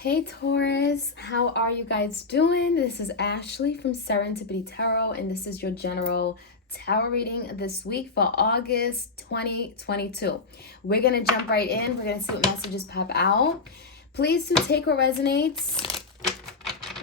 Hey Taurus, how are you guys doing? This is Ashley from Serendipity Tarot, and this is your general tarot reading this week for August 2022. We're going to jump right in. We're going to see what messages pop out. Please do take what resonates.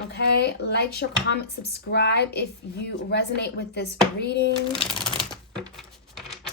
Okay, like, share, comment, subscribe if you resonate with this reading.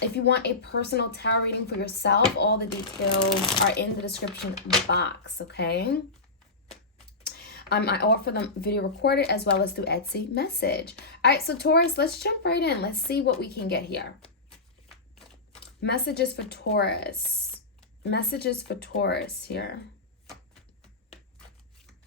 If you want a personal tarot reading for yourself, all the details are in the description box, okay? I offer them video recorded as well as through Etsy message. All right, so Taurus, let's jump right in. Let's see what we can get here. Messages for Taurus. Messages for Taurus here.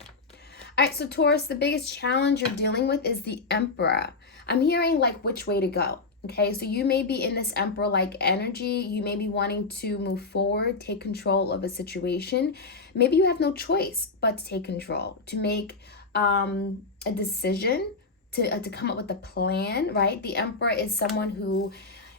All right, so Taurus, the biggest challenge you're dealing with is the Emperor. I'm hearing like which way to go. Okay, so you may be in this Emperor-like energy. You may be wanting to move forward, take control of a situation. Maybe you have no choice but to take control, to make a decision, to come up with a plan, right? The Emperor is someone who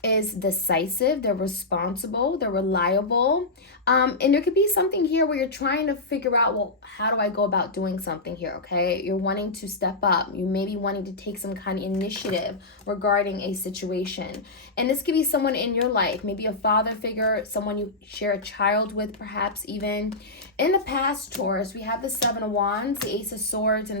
is decisive, they're responsible, they're reliable. And there could be something here where you're trying to figure out, well, how do I go about doing something here, okay? You're wanting to step up. You may be wanting to take some kind of initiative regarding a situation. And this could be someone in your life, maybe a father figure, someone you share a child with, perhaps even. In the past, Taurus, we have the Seven of Wands, the Ace of Swords in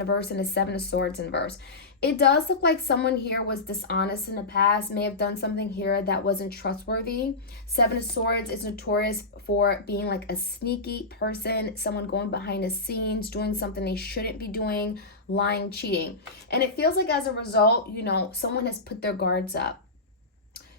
the verse, and the Seven of Swords in the verse. It does look like someone here was dishonest in the past, may have done something here that wasn't trustworthy. Seven of Swords is notorious for being like a sneaky person, someone going behind the scenes, doing something they shouldn't be doing, lying, cheating. And it feels like as a result, someone has put their guards up.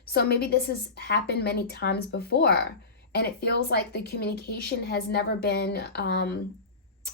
So maybe this has happened many times before, and it feels like the communication has never been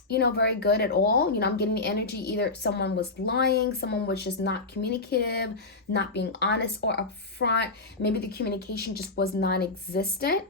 very good at all. I'm getting the energy either someone was lying, someone was just not communicative, not being honest or upfront. Maybe the communication just was non-existent.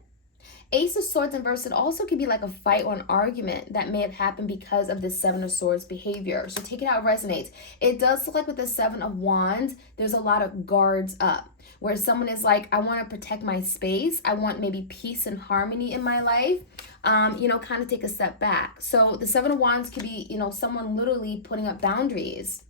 Ace of Swords in verse, it also could be like a fight or an argument that may have happened because of the Seven of Swords behavior. So take it how it resonates. It does look like with the Seven of Wands, there's a lot of guards up, where someone is like, I want to protect my space. I want maybe peace and harmony in my life. Kind of take a step back. So the Seven of Wands could be, someone literally putting up boundaries.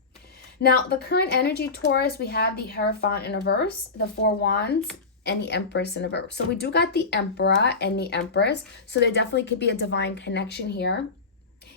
Now, the current energy, Taurus, we have the Hierophant in reverse, the Four Wands, and the Empress in reverse. So we do got the Emperor and the Empress. So there definitely could be a divine connection here,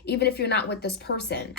even if you're not with this person.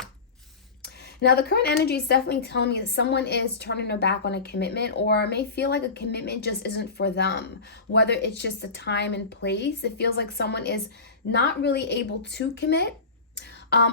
Now, the current energy is definitely telling me that someone is turning their back on a commitment, or may feel like a commitment just isn't for them. Whether it's just a time and place, it feels like someone is not really able to commit,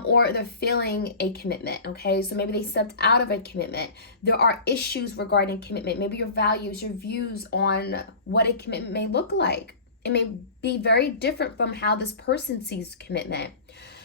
or they're feeling a commitment, okay? So maybe they stepped out of a commitment. There are issues regarding commitment. Maybe your values, your views on what a commitment may look like. It may be very different from how this person sees commitment.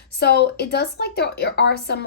So it does like there are some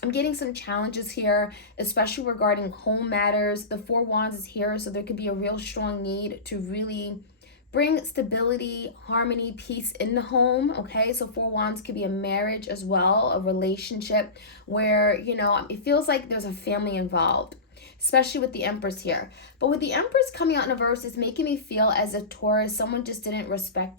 I'm getting some challenges here, especially regarding home matters. The Four Wands is here, so there could be a real strong need to really bring stability, harmony, peace in the home, okay? So Four Wands could be a marriage as well, a relationship where, it feels like there's a family involved, especially with the Empress here. But with the Empress coming out in a verse, it's making me feel as if Taurus, someone just didn't respect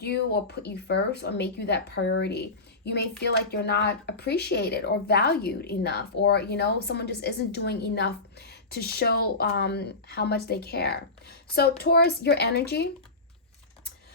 you or put you first or make you that priority. You may feel like you're not appreciated or valued enough, or, someone just isn't doing enough to show how much they care. So Taurus, your energy,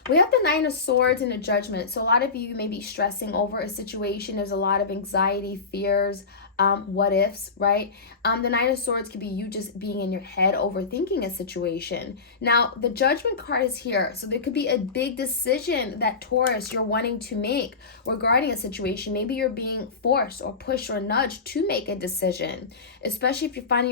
we have the Nine of Swords and the Judgment. So a lot of you may be stressing over a situation. There's a lot of anxiety, fears, what ifs, right? The Nine of Swords could be you just being in your head overthinking a situation. Now, the Judgment card is here. So there could be a big decision that Taurus, you're wanting to make regarding a situation. Maybe you're being forced or pushed or nudged to make a decision, especially if you're finding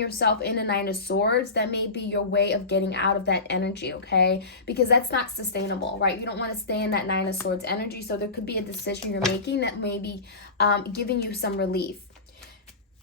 yourself in the Nine of Swords. That may be your way of getting out of that energy, okay? Because that's not sustainable, right? You don't want to stay in that Nine of Swords energy. So there could be a decision you're making that may be giving you some relief.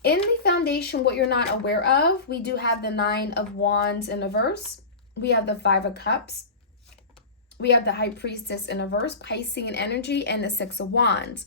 In the foundation, what you're not aware of, we do have the Nine of Wands in a verse. We have the Five of Cups. We have the High Priestess in a verse, Pisces in energy, and the Six of Wands.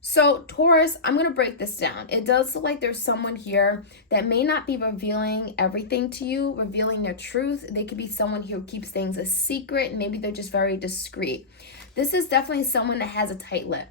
So Taurus, I'm going to break this down. It does look like there's someone here that may not be revealing everything to you, revealing their truth. They could be someone who keeps things a secret. Maybe they're just very discreet. This is definitely someone that has a tight lip.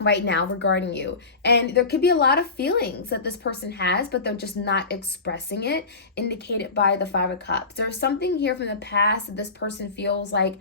right now regarding you. And there could be a lot of feelings that this person has, but they're just not expressing it, indicated by the Five of Cups. There's something here from the past that this person feels like,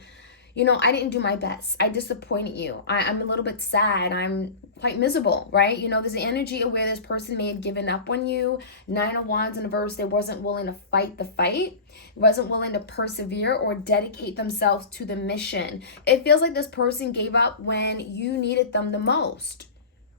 you know, I didn't do my best. I disappointed you. I'm a little bit sad. I'm quite miserable, right? You know, there's the energy of where this person may have given up on you. Nine of Wands in the verse, they wasn't willing to fight the fight, wasn't willing to persevere or dedicate themselves to the mission. It feels like this person gave up when you needed them the most.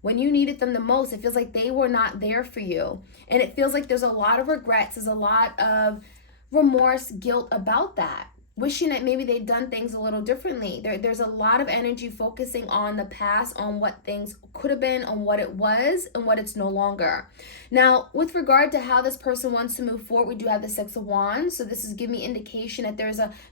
When you needed them the most, it feels like they were not there for you. And it feels like there's a lot of regrets. There's a lot of remorse, guilt about that. Wishing that maybe they'd done things a little differently. There's a lot of energy focusing on the past, on what things could have been, on what it was, and what it's no longer. Now, with regard to how this person wants to move forward, we do have the Six of Wands. So this is giving me indication that there's a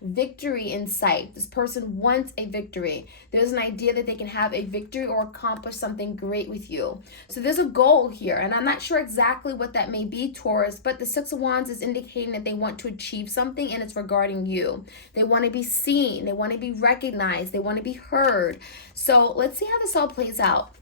victory in sight. This person wants a victory. There's an idea that they can have a victory or accomplish something great with you. So there's a goal here, and I'm not sure exactly what that may be, Taurus, but the Six of Wands is indicating that they want to achieve something, and it's regarding you. They want to be seen. They want to be recognized. They want to be heard. So let's see how this all plays out.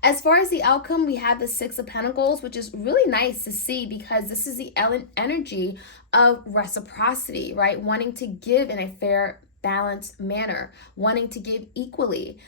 As far as the outcome, we have the Six of Pentacles, which is really nice to see because this is the energy of reciprocity, right? Wanting to give in a fair, balanced manner, wanting to give equally,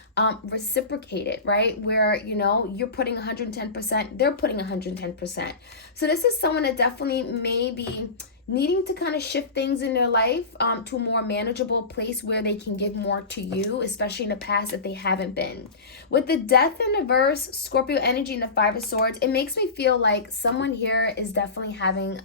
reciprocated, right? Where, you know, you're putting 110%, they're putting 110%. So this is someone that definitely may be needing to kind of shift things in their life to a more manageable place where they can give more to you, especially in the past if they haven't been. With the Death in reverse, Scorpio energy, and the Five of Swords, it makes me feel like someone here is definitely having,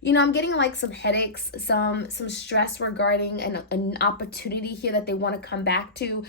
you know, I'm getting like some headaches, some stress regarding an opportunity here that they want to come back to.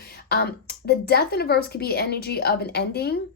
The Death in reverse could be energy of an ending.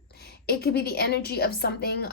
It could be the energy of something,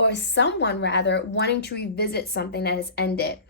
or someone rather, wanting to revisit something that has ended.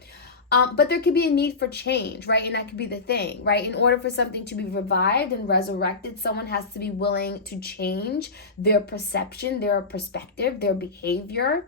But there could be a need for change, right? And that could be the thing, right? In order for something to be revived and resurrected, someone has to be willing to change their perception, their perspective, their behavior.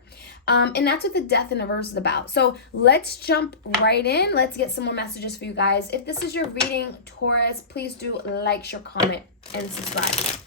And that's what the Death in reverse is about. So let's jump right in. Let's get some more messages for you guys. If this is your reading, Taurus, please do like, share, comment, and subscribe.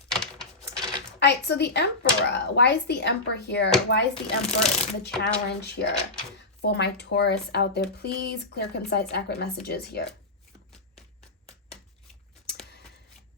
All right, so the Emperor. Why is the Emperor here? Why is the Emperor the challenge here for my Taurus out there? Please, clear, concise, accurate messages here.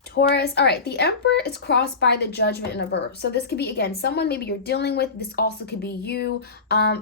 Taurus. All right, the Emperor is crossed by the Judgment in reverse. So this could be, again, someone maybe you're dealing with. This also could be you.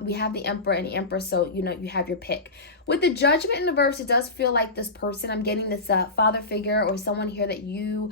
We have the Emperor and the Empress, so, you know, you have your pick. With the Judgment in reverse, it does feel like this person, I'm getting this father figure or someone here that you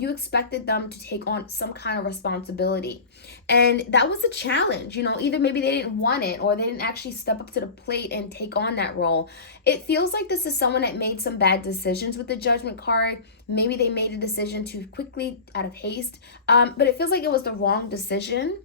expected them to take on some kind of responsibility. And that was a challenge, you know, either maybe they didn't want it or they didn't actually step up to the plate and take on that role. It feels like this is someone that made some bad decisions with the Judgment card. Maybe they made a decision too quickly out of haste, but it feels like it was the wrong decision.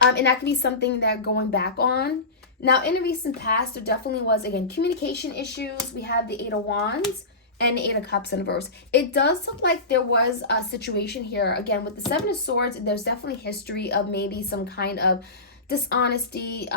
And that could be something they're going back on. Now, in the recent past, there definitely was, again, communication issues. We have the Eight of Wands and the Eight of Cups in reverse. It does look like there was a situation here. Again, with the Seven of Swords, there's definitely history of maybe some kind of dishonesty,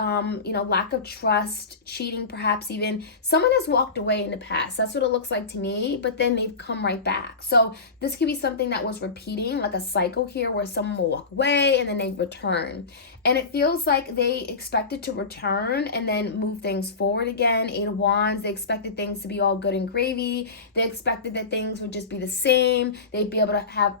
you know, lack of trust, cheating, perhaps even. Someone has walked away in the past. That's what it looks like to me, but then they've come right back. So this could be something that was repeating, like a cycle here where someone will walk away and then they return. And it feels like they expected to return and then move things forward again. Eight of Wands, they expected things to be all good and gravy. They expected that things would just be the same. They'd be able to have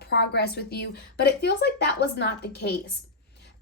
progress with you. But it feels like that was not the case.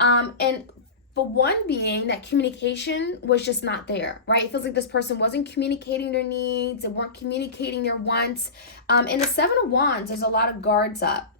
And for one being that communication was just not there, right? It feels like this person wasn't communicating their needs and weren't communicating their wants. In the Seven of Wands, there's a lot of guards up.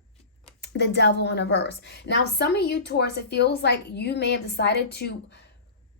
The Devil in reverse. Now, some of you, Taurus, it feels like you may have decided to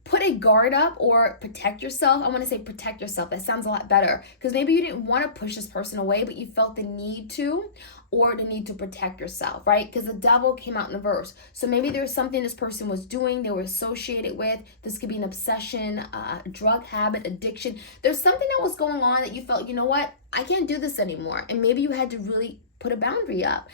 put a guard up or protect yourself. I want to say protect yourself. That sounds a lot better because maybe you didn't want to push this person away, but you felt the need to, or the need to protect yourself, right? Because the Devil came out in reverse. So maybe there was something this person was doing, they were associated with. This could be an obsession, a drug habit, addiction. There's something that was going on that you felt, you know what, I can't do this anymore. And maybe you had to really put a boundary up.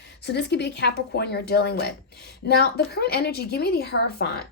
So this could be a Capricorn you're dealing with. Now, the current energy, give me the Hierophant.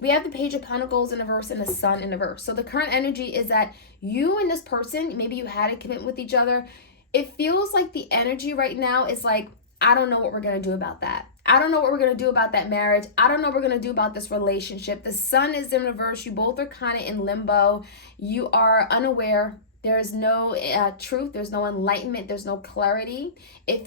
We have the Page of Pentacles in reverse and the Sun in reverse. So the current energy is that you and this person, maybe you had a commitment with each other, it feels like the energy right now is like, I don't know what we're going to do about that. I don't know what we're going to do about that marriage. I don't know what we're going to do about this relationship. The sun is in reverse. You both are kind of in limbo. You are unaware. There is no truth. There's no enlightenment. There's no clarity. It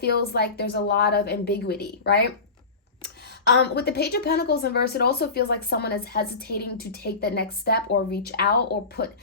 feels like there's a lot of ambiguity, right? With the Page of Pentacles in verse, it also feels like someone is hesitating to take the next step or reach out or put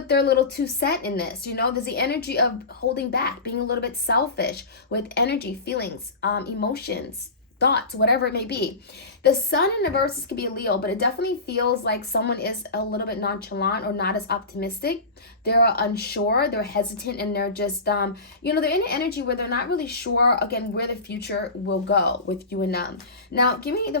their little 2 cents in this. There's the energy of holding back, being a little bit selfish with energy, feelings, emotions, thoughts, whatever it may be. The sun in the verses could be a Leo, but it definitely feels like someone is a little bit nonchalant or not as optimistic. They're unsure, they're hesitant, and they're just, they're in an energy where they're not really sure, again, where the future will go with you and them. Now, give me the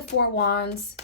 4 Wands.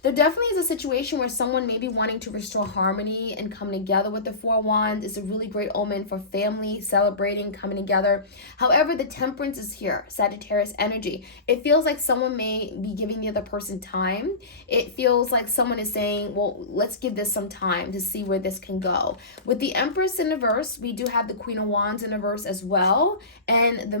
There definitely is a situation where someone may be wanting to restore harmony and come together with the 4 Wands. It's a really great omen for family, celebrating, coming together. However, the Temperance is here, Sagittarius energy. It feels like someone may be giving the other person time. It feels like someone is saying, well, let's give this some time to see where this can go. With the Empress in the verse, we do have the Queen of Wands in the verse as well, and the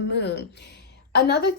Moon. Another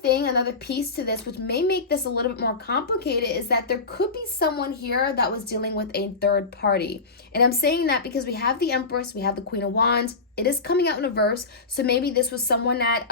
piece to this, which may make this a little bit more complicated, is that there could be someone here that was dealing with a third party. And I'm saying that because we have the Empress, we have the Queen of Wands. It is coming out in a verse, so maybe this was someone that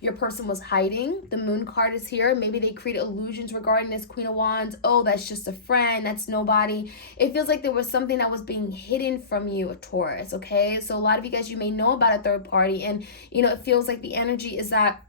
your person was hiding. The Moon card is here. Maybe they created illusions regarding this Queen of Wands. Oh, that's just a friend. That's nobody. It feels like there was something that was being hidden from you, a Taurus, okay? So a lot of you guys, you may know about a third party, and, it feels like the energy is that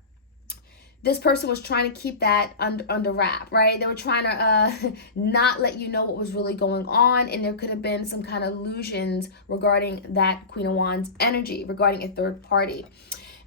this person was trying to keep that under wrap, right? They were trying to not let you know what was really going on, and there could have been some kind of illusions regarding that Queen of Wands energy, regarding a third party.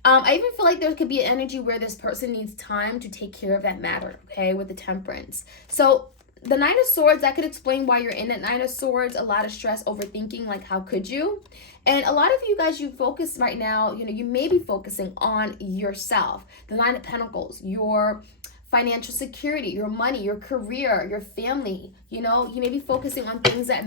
I even feel like there could be an energy where this person needs time to take care of that matter, okay, with the Temperance. So the Knight of Swords, that could explain why you're in that Knight of Swords, a lot of stress, overthinking, like how could you? And a lot of you guys, you focus right now, you may be focusing on yourself. The Nine of Pentacles, your financial security, your money, your career, your family. You may be focusing on things that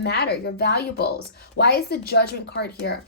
matter, your valuables. Why is the Judgment card here?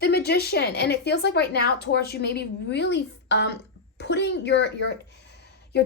The Magician, and it feels like right now, Taurus, you may be really putting your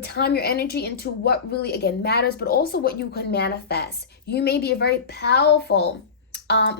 time, your energy into what really, again, matters, but also what you can manifest. You may be a very powerful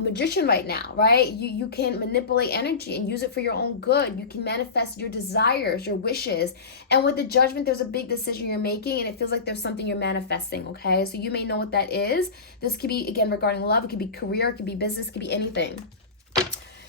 magician right now, right? You can manipulate energy and use it for your own good. You can manifest your desires, your wishes. And with the Judgment, there's a big decision you're making, and it feels like there's something you're manifesting, okay? So you may know what that is. This could be, again, regarding love. It could be career. It could be business. It could be anything.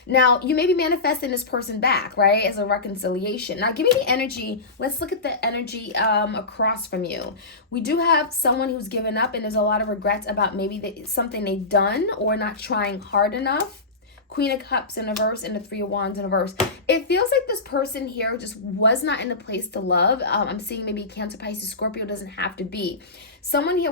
Now, you may be manifesting this person back, right, as a reconciliation. Now, give me the energy. Let's look at the energy across from you. We do have someone who's given up, and there's a lot of regrets about maybe something they've done or not trying hard enough. Queen of Cups in a verse and the 3 of Wands in a verse. It feels like this person here just was not in a place to love. I'm seeing maybe Cancer, Pisces, Scorpio, doesn't have to be. Someone here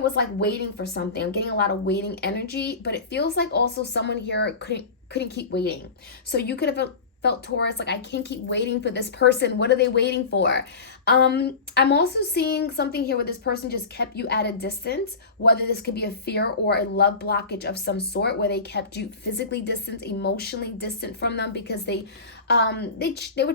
was like waiting for something. I'm getting a lot of waiting energy, but it feels like also someone here couldn't keep waiting. So you could have felt, Taurus, like, I can't keep waiting for this person. What are they waiting for? I'm also seeing something here where this person just kept you at a distance, whether this could be a fear or a love blockage of some sort, where they kept you physically distant, emotionally distant from them, because they were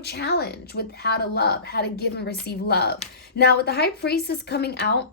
challenged with how to love, how to give and receive love. Now, with the High Priestess coming out,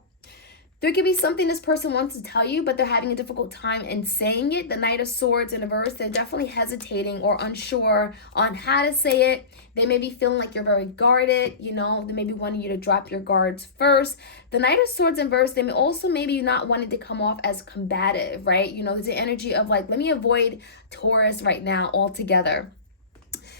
there could be something this person wants to tell you, but they're having a difficult time in saying it. The Knight of Swords in a verse, they're definitely hesitating or unsure on how to say it. They may be feeling like you're very guarded, they may be wanting you to drop your guards first. The Knight of Swords in verse, they may also maybe not wanting to come off as combative, right? There's the energy of like, let me avoid Taurus right now altogether.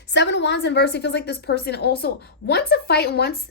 7 of Wands in verse, it feels like this person also wants a fight and wants,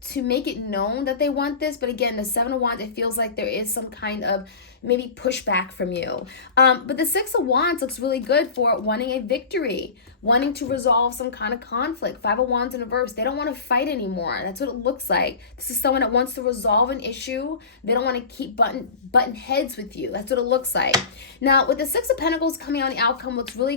to make it known that they want this. But again, the 7 of Wands, it feels like there is some kind of maybe pushback from you. But the 6 of Wands looks really good for wanting a victory, wanting to resolve some kind of conflict. 5 of Wands in a verse, they don't want to fight anymore. That's what it looks like. This is someone that wants to resolve an issue. They don't want to keep button heads with you. That's what it looks like. Now, with the 6 of Pentacles coming out, the outcome looks really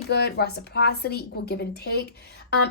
good. Reciprocity, equal give and take.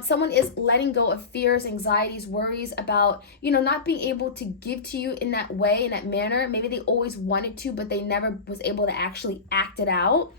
Someone is letting go of fears, anxieties, worries about, not being able to give to you in that way, in that manner. Maybe they always wanted to, but they never was able to actually act it out.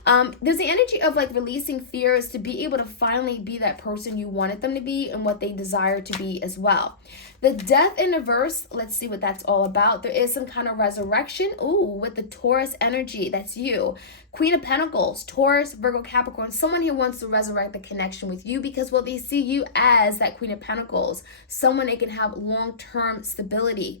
There's the energy of like releasing fears to be able to finally be that person you wanted them to be and what they desire to be as well. The death in the verse, let's see what that's all about. There is some kind of resurrection. Ooh, with the Taurus energy, that's you. Queen of Pentacles, Taurus, Virgo, Capricorn, someone here wants to resurrect the connection with you because, well, they see you as that Queen of Pentacles, someone they can have long-term stability,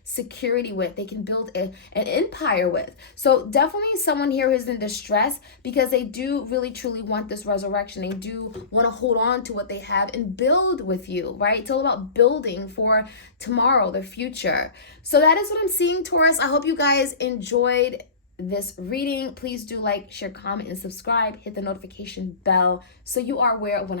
security with, they can build an empire with. So definitely someone here who's in distress because they do really truly want this resurrection. They do want to hold on to what they have and build with you, right? It's all about building for tomorrow, the future. So that is what I'm seeing, Taurus. I hope you guys enjoyed this reading. Please do like, share, comment, and subscribe. Hit the notification bell so you are aware of when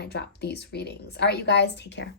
I drop these readings. All right, you guys, take care.